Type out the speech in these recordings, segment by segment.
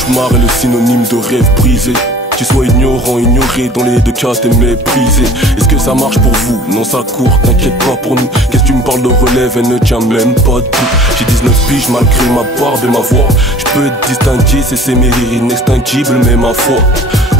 cauchemar est le synonyme de rêve brisé. Tu sois ignorant, ignoré, dans les deux cas t'es méprisé. Est-ce que ça marche pour vous? Non, ça court, t'inquiète pas pour nous. Qu'est-ce que tu me parles de relève, elle ne tient même pas debout. J'ai 19 piges malgré ma barbe et ma voix. Je peux te distinguer, c'est mes rires inextinguibles, mais ma foi.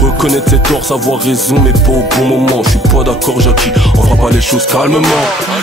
Reconnaître ses torts, savoir raison, mais pas au bon moment. Je suis pas d'accord, Jackie, on fera pas les choses calmement.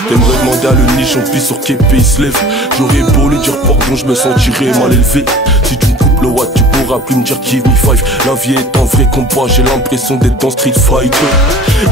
T'aimerais demander à le niche, on pisse sur quel pays se lève. J'aurais beau lui dire pardon, je me sentirais mal élevé. Si tu me coupes le watt, tu pourras plus me dire give me five. La vie est un vrai combat, j'ai l'impression d'être dans Street Fighter.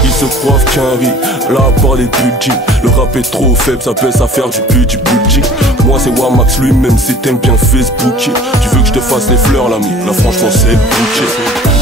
Ils se croient qu'un riz, là à part les buildings. Le rap est trop faible, ça pèse à faire du building. Moi c'est Wamax lui-même, si t'aimes bien Facebooker. Tu veux que je te fasse les fleurs l'ami, là franchement c'est bouquet.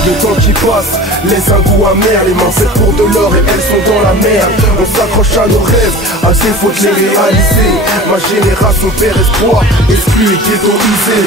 Le temps qui passe laisse un goût amer. Les mains faites pour de l'or et elles sont dans la merde. On s'accroche à nos rêves, à défaut de les réaliser. Ma génération perd espoir, exclu et ghettoisé.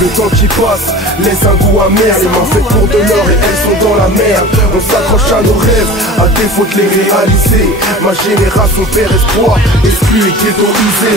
Le temps qui passe laisse un goût amer. Les mains faites pour de l'or et elles sont dans la merde. On s'accroche à nos rêves, à défaut de les réaliser. Ma génération perd espoir, exclu et ghettoisé.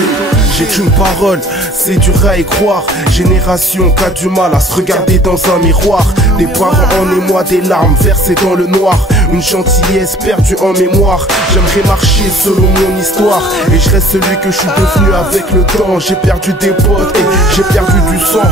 J'ai qu'une parole, c'est dur à y croire. Génération qui a du mal à se regarder dans un miroir. Des parents en émoi, des larmes versées dans le noir. Une gentillesse perdue en mémoire. J'aimerais marcher selon mon histoire, et je reste celui que je suis devenu avec le temps. J'ai perdu des potes et j'ai perdu du sang.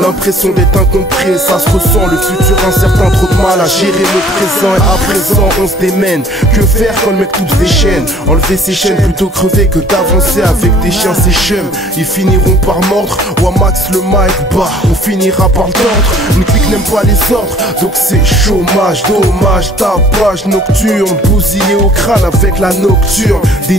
L'impression d'être incompris, ça se ressent. Le futur incertain, trop de mal à gérer le présent. Et à présent on se démène. Que faire quand le mec touche des chaînes? Enlever ses chaînes plutôt crever que d'avancer avec des chiens, c'est chum. Ils finiront par mordre, Wamax le mic, bah on finira par le tordre. Une clique n'aime pas les ordres, donc c'est chômage, dommage. Tapage nocturne, bousillé au crâne avec la nocturne. Des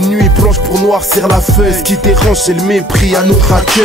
nuits blanches pour noircir la feuille. Ce qui dérange c'est le mépris à notre accueil.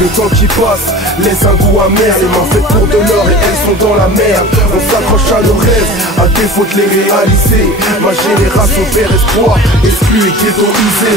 Le temps qui passe laisse un goût amer. Les mains faites pour de l'or et elles sont dans la merde. On s'accroche à nos rêves, à défaut de les réaliser. Ma génération perd espoir, exclu et ghettoisé.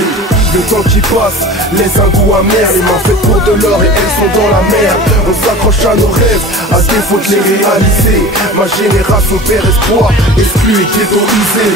Le temps qui passe laisse un goût amer. Les mains faites pour de l'or et elles sont dans la merde. On s'accroche à nos rêves, à défaut de les réaliser. Ma génération perd espoir, exclu et ghettoisé.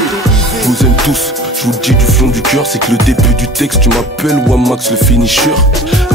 Je vous aime tous, je vous le dis du fond du cœur. C'est que le début du texte, tu m'appelles Wamax le finisher.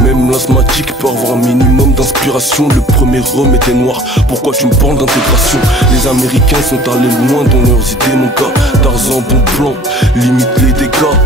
Même l'asthmatique peut avoir un minimum d'inspiration. Le premier homme était noir, pourquoi tu me parles d'intégration? Les Américains sont allés loin dans leurs idées mon gars. Tarzan bon plan, limite les dégâts.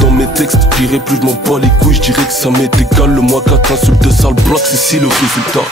Dans mes textes, je dirais plus je m'en bats les couilles. Je dirais que ça m'est égal, le mois 4 insulte de sale bloc, c'est si le résultat.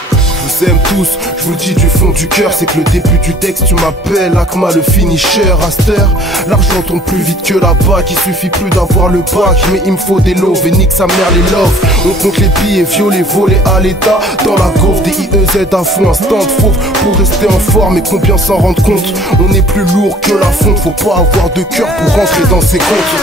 Je vous aime tous, je vous le dis du fond du cœur. C'est que le début du texte, tu m'appelles Akma le finisher. À cette heure, l'argent tourne plus vite que la bac. Il suffit plus d'avoir le bac, mais il me faut des loves. Et nique sa mère les loves. On compte les billets, violés, volés à l'état. Dans la gaufre des IEZ à fond, un stand fauve pour rester en forme. Et combien s'en rendre compte? On est plus lourd que la fonte. Faut pas avoir de cœur pour rentrer dans ses comptes.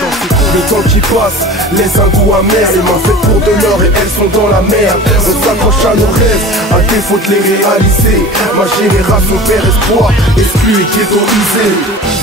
Le temps qui passe laisse un goût amer. Les mains faites pour de l'or et elles sont dans la merde. On s'accroche à nos rêves, à défaut de les réaliser. Ma génération perd espoir, exclu et ghettoisé.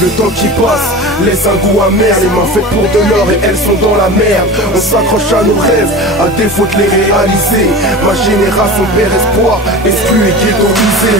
Le temps qui passe laisse un goût amer. Les mains faites pour de l'or et elles sont dans la merde. On s'accroche à nos rêves, à défaut de les réaliser. Ma génération perd espoir, exclu et ghettoisé.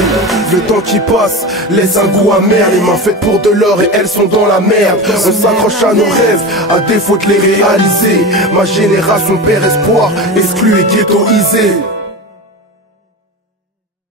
Le temps qui passe laisse un goût amer. Les mains faites pour de l'or et elles sont dans la merde. On s'accroche à nos rêves, à défaut de les réaliser. Ma génération perd espoir, exclu et ghettoisé.